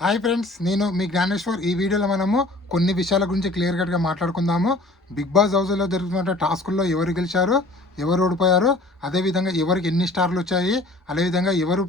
Hi friends, నేను మీ జ్ఞానేశ్వర్. ఈ వీడియోలో మనము కొన్ని విషయాల గురించి క్లియర్ కట్గా మాట్లాడుకుందాము. బిగ్ బాస్ హౌస్లో జరుగుతున్న టాస్కుల్లో ఎవరు గెలిచారు, ఎవరు ఓడిపోయారు, అదేవిధంగా ఎవరికి ఎన్ని స్టార్లు వచ్చాయి, అదేవిధంగా ఎవరు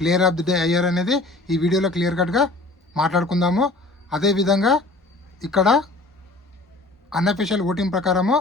ప్లేయర్ ఆఫ్ ది డే అయ్యారు అనేది ఈ వీడియోలో క్లియర్ కట్గా మాట్లాడుకుందాము. అదేవిధంగా ఇక్కడ అన్అఫీషియల్ ఓటింగ్ ప్రకారము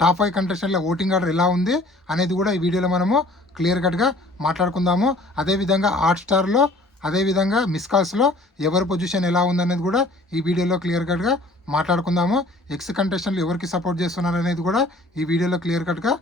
టాప్ 5 కంటెస్టెంట్ల ఓటింగ్ ఆర్డర్ ఎలా ఉంది అనేది కూడా ఈ వీడియోలో మనము క్లియర్ కట్గా మాట్లాడుకుందాము. అదేవిధంగా హాట్స్టార్లో, అదేవిధంగా మిస్ కాల్స్లో ఎవరి పొజిషన్ ఎలా ఉందనేది కూడా ఈ వీడియోలో క్లియర్ కట్గా మాట్లాడుకుందాము. ఎక్స్ కంటెస్టెంట్లు ఎవరికి సపోర్ట్ చేస్తున్నారు అనేది కూడా ఈ వీడియోలో క్లియర్ కట్గా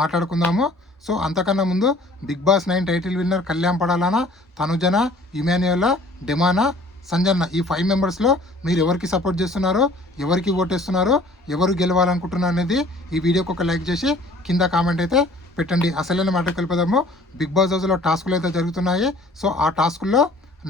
మాట్లాడుకుందాము. సో అంతకన్నా ముందు Bigg Boss 9 title winner Kalyan పడాలనా, తనుజన, ఇమాన్యుయల్, డెమానా, సంజన్న, ఈ 5 మెంబర్స్లో మీరు ఎవరికి సపోర్ట్ చేస్తున్నారో, ఎవరికి ఓటేస్తున్నారో, ఎవరు గెలవాలనుకుంటున్నారు అనేది ఈ వీడియోకి ఒక లైక్ చేసి కింద కామెంట్ అయితే పెట్టండి. అసలైన మాట కలిపదాము. బిగ్ బాస్ హౌస్లో టాస్కులు అయితే జరుగుతున్నాయి. సో ఆ టాస్కుల్లో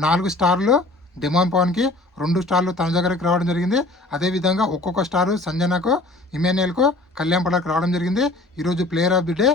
4 స్టార్లు డిమాండ్ పవన్కి, 2 స్టార్లు తనుజ గారికి రావడం జరిగింది. అదేవిధంగా ఒక్కొక్క స్టారు సంజనకు, ఇమాన్యుయల్కు, కళ్యాణ్ పడాలకు రావడం జరిగింది. ఈరోజు player of the day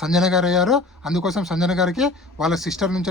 Sanjana గారు అయ్యారు. అందుకోసం సంజన గారికి వాళ్ళ సిస్టర్ నుంచి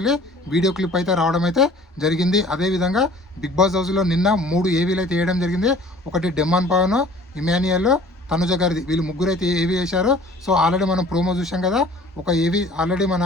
వీడియో క్లిప్ అయితే రావడం అయితే జరిగింది. అదేవిధంగా బిగ్ బాస్ హౌస్లో నిన్న 3 ఏవీలు అయితే వేయడం జరిగింది. ఒకటి డెమాన్ పవన్, ఇమాన్యుయల్, తనుజ గారిది, వీళ్ళు ముగ్గురు అయితే ఏవీ వేశారు. సో ఆల్రెడీ మనం ప్రోమో చూసాం కదా, ఒక ఏవీ ఆల్రెడీ మన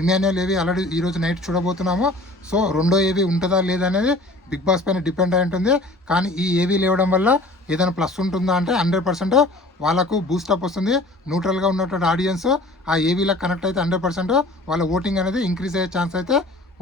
ఇమాన్యుయల్ ఏవీ ఆల్రెడీ ఈరోజు నైట్ చూడబోతున్నాము. సో రెండో ఏవీ ఉంటుందా లేదా అనేది బిగ్ బాస్ పైన డిపెండ్ అయి ఉంటుంది. కానీ ఈ ఏవీ లేవడం వల్ల ఏదైనా ప్లస్ ఉంటుందా అంటే 100% వాళ్ళకు బూస్టప్ వస్తుంది. న్యూట్రల్గా ఉన్నటువంటి ఆడియన్స్ ఆ ఏవీలకు కనెక్ట్ అయితే 100% వాళ్ళ ఓటింగ్ అనేది ఇంక్రీజ్ అయ్యే ఛాన్స్ అయితే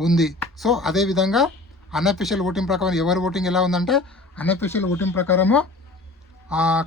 ఉంది. సో అదేవిధంగా అన్అఫీషియల్ ఓటింగ్ ప్రకారం ఎవరి ఓటింగ్ ఎలా ఉందంటే, అన్అఫీషియల్ ఓటింగ్ ప్రకారము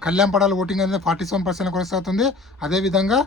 కళ్యాణ్ పడాల ఓటింగ్ అనేది 47% కొనసాగుతుంది. అదేవిధంగా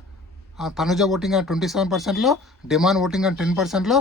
తనుజ ఓటింగ్ 27%లో, డిమాండ్ ఓటింగ్ 10%లో,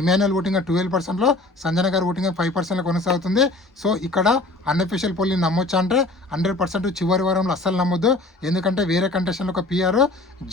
ఇమాన్యుయల్ ఓటింగ్ 12%లో, సంజన గారి ఓటింగ్ 5%లో కొనసాగుతుంది. సో ఇక్కడ అన్అఫీషియల్ పోల్ని నమ్మొచ్చా అంటే 100% చివరి వారంలో అస్సలు నమ్మొద్దు. ఎందుకంటే వేరే కంటెస్టెంట్ ఒక పిఆర్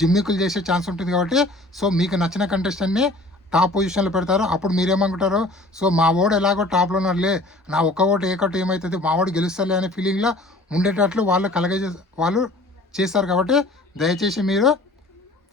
జిమ్మికులు చేసే ఛాన్స్ ఉంటుంది కాబట్టి, సో మీకు నచ్చిన కంటెస్టెంట్ని టాప్ పొజిషన్లో పెడతారు. అప్పుడు మీరేమనుకుంటారు, సో మా ఓడు ఎలాగో టాప్లో ఉన్నాడులే, నా ఒక్క ఓటు ఏకటి ఏమవుతుంది, మా ఓడు గెలుస్తలే అనే ఫీలింగ్లో ఉండేటట్లు వాళ్ళు చేస్తారు. కాబట్టి దయచేసి మీరు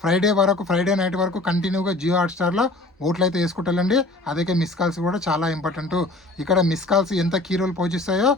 ఫ్రైడే నైట్ వరకు కంటిన్యూగా జియో హాట్స్టార్లో ఓట్లు అయితే వేసుకుంటారండి. అదే మిస్ కాల్స్ కూడా చాలా ఇంపార్టెంట్. ఇక్కడ మిస్ కాల్స్ ఎంత కీ రోల్ పోషిస్తాయో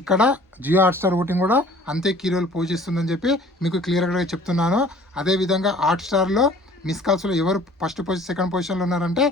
ఇక్కడ జియో హాట్స్టార్ ఓటింగ్ కూడా అంతే కీ రోల్ పోషిస్తుందని చెప్పి మీకు క్లియర్గా చెప్తున్నాను. అదేవిధంగా హాట్స్టార్లో మిస్ కాల్స్లో ఎవరు ఫస్ట్ పొజిషన్, సెకండ్ పొజిషన్లో ఉన్నారంటే,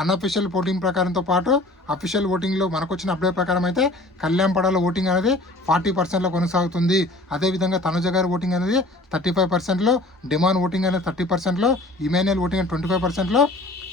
అన్అఫీషియల్ ఓటింగ్ ప్రకారంతో పాటు అఫీషియల్ ఓటింగ్లో మనకు వచ్చిన అప్డేట్ ప్రకారం అయితే కళ్యాణ్ పడాల ఓటింగ్ అనేది 40%లో కొనసాగుతుంది. అదేవిధంగా తనుజ గారి ఓటింగ్ అనేది 35%లో, డిమాండ్ ఓటింగ్ అనేది 30%లో, ఇమాన్యుయల్ ఓటింగ్ 25%లో,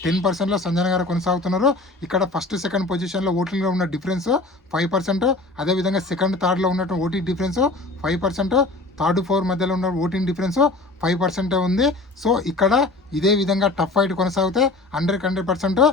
10%లో సంజన గారు కొనసాగుతున్నారు. ఇక్కడ ఫస్ట్ సెకండ్ పొజిషన్లో ఓటింగ్లో ఉన్న డిఫరెన్స్ 5%. అదేవిధంగా సెకండ్ థర్డ్లో ఉన్నటువంటి ఓటింగ్ డిఫరెన్స్ 5%, థర్డ్ 4 మధ్యలో ఉన్న ఓటింగ్ డిఫరెన్స్ 5% ఉంది. సో ఇక్కడ ఇదే విధంగా టఫ్ ఫైట్ కొనసాగితే 100%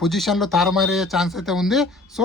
పొజిషన్లో తారుమారయ్యే ఛాన్స్ అయితే ఉంది. So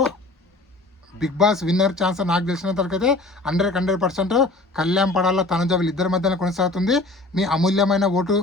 Bigg Boss winner chance నాకు తెలిసినంత వరకు అయితే 100% కళ్యాణ్ పడాల, తనుజ వీళ్ళిద్దరి మధ్యన కొనసాగుతుంది. మీ అమూల్యమైన ఓటు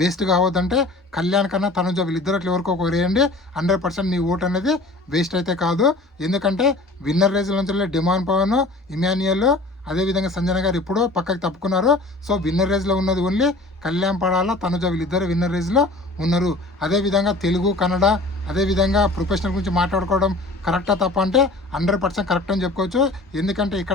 వేస్ట్ కావద్దంటే కళ్యాణ్ కన్నా తనుజ వీళ్ళిద్దరు ఎవరికో ఒకరు వేయండి. 100% మీ ఓటు అనేది వేస్ట్ అయితే కాదు. ఎందుకంటే విన్నర్ రేజ్ల నుంచి డిమాండ్ పవన్, ఇమాన్యుయల్, అదేవిధంగా సంజన గారు ఎప్పుడో పక్కకి తప్పుకున్నారు. సో విన్నర్ రేజ్లో ఉన్నది ఓన్లీ కళ్యాణ్ పడాల, తనుజ వీళ్ళిద్దరు విన్నర్ రేజ్లో ఉన్నారు. అదేవిధంగా తెలుగు, కన్నడ, అదేవిధంగా ప్రొఫెషనల్ గురించి మాట్లాడుకోవడం కరెక్టా తప్ప అంటే 100% కరెక్ట్ అని చెప్పుకోవచ్చు. ఎందుకంటే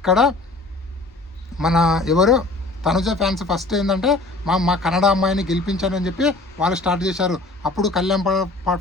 ఇక్కడ మన ఎవరు తనుజ ఫ్యాన్స్ ఫస్ట్ ఏంటంటే మా కన్నడ అమ్మాయిని గెలిపించానని చెప్పి వాళ్ళు స్టార్ట్ చేశారు. అప్పుడు కళ్యాణ్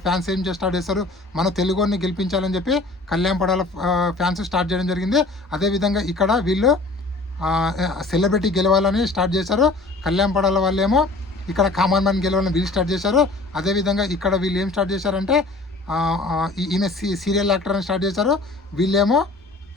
ఫ్యాన్స్ ఏం స్టార్ట్ చేశారు, మన తెలుగుని గెలిపించాలని చెప్పి కళ్యాణ్ పడాల ఫ్యాన్స్ స్టార్ట్ చేయడం జరిగింది. అదేవిధంగా ఇక్కడ వీళ్ళు సెలబ్రిటీ గెలవాలని స్టార్ట్ చేశారు. కళ్యాణ్ పడాల వాళ్ళేమో ఇక్కడ కామన్ మ్యాన్ గెలవాలని వీళ్ళు స్టార్ట్ చేశారు. అదేవిధంగా ఇక్కడ వీళ్ళు ఏం స్టార్ట్ చేశారంటే ఈమె సీరియల్ యాక్టర్ అని స్టార్ట్ చేశారు. వీళ్ళేమో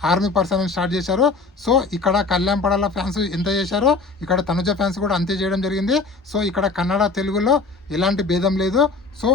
ఆర్మీ పర్సన్ అని స్టార్ట్ చేశారు. సో ఇక్కడ కళ్యాణ్ పడాల ఫ్యాన్స్ ఎంత చేశారో ఇక్కడ తనుజ ఫ్యాన్స్ కూడా అంతే చేయడం జరిగింది. సో ఇక్కడ కన్నడ, తెలుగులో ఎలాంటి భేదం లేదు. సో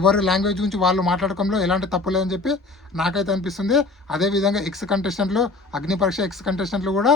ఎవరి లాంగ్వేజ్ గురించి వాళ్ళు మాట్లాడకంలో ఎలాంటి తప్పు లేదని చెప్పి నాకైతే అనిపిస్తుంది. అదేవిధంగా ఎక్స్ కంటెస్టెంట్లు, అగ్ని పరీక్ష ఎక్స్ కంటెస్టెంట్లు కూడా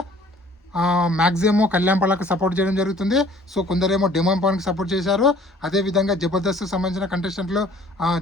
మ్యాక్సిమం కళ్యాణ్ పడాలకు సపోర్ట్ చేయడం జరుగుతుంది. సో కొందరేమో డిమాండ్ పవన్కి సపోర్ట్ చేశారు. అదేవిధంగా జబర్దస్త్కి సంబంధించిన కంటెస్టెంట్లు,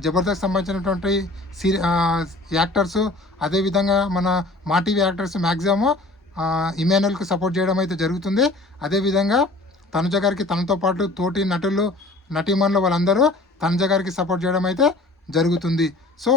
జబర్దస్త్ సంబంధించినటువంటి యాక్టర్స్, అదేవిధంగా మన మా టీవీ యాక్టర్స్ మ్యాక్సిమం ఇమాన్యుయల్కి సపోర్ట్ చేయడం అయితే జరుగుతుంది. అదేవిధంగా తనుజ గారికి తనతో పాటు తోటి నటులు, నటీమణులు వాళ్ళందరూ తనుజ గారికి సపోర్ట్ చేయడం అయితే జరుగుతుంది. సో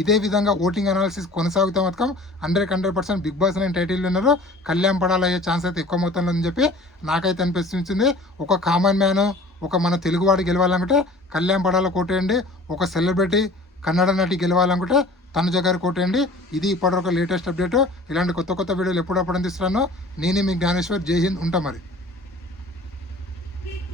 ఇదే విధంగా ఓటింగ్ అనాలిసిస్ కొనసాగుతూ మాత్రం 100% బిగ్ బాస్ అనే టైటిల్ విన్నర్ కళ్యాణ్ పడాల్ అయ్యే ఛాన్స్ అయితే ఎక్కువ మొత్తంలో అని చెప్పి నాకైతే అనిపిస్తుంది. ఒక కామన్ మ్యాన్, ఒక మన తెలుగువాడు గెలవాలనుకుంటే కళ్యాణ్ పడాల కోటేయండి. ఒక సెలబ్రిటీ కన్నడ నటి గెలవాలనుకుంటే తనుజ గారు కోటేయండి. ఇది ఇప్పటివరకు లేటెస్ట్ అప్డేట్. ఇలాంటి కొత్త వీడియోలు ఎప్పుడప్పుడు అందిస్తున్నాను. నేనే మీ జ్ఞానేశ్వర్. జై హింద్. ఉంటా మరి.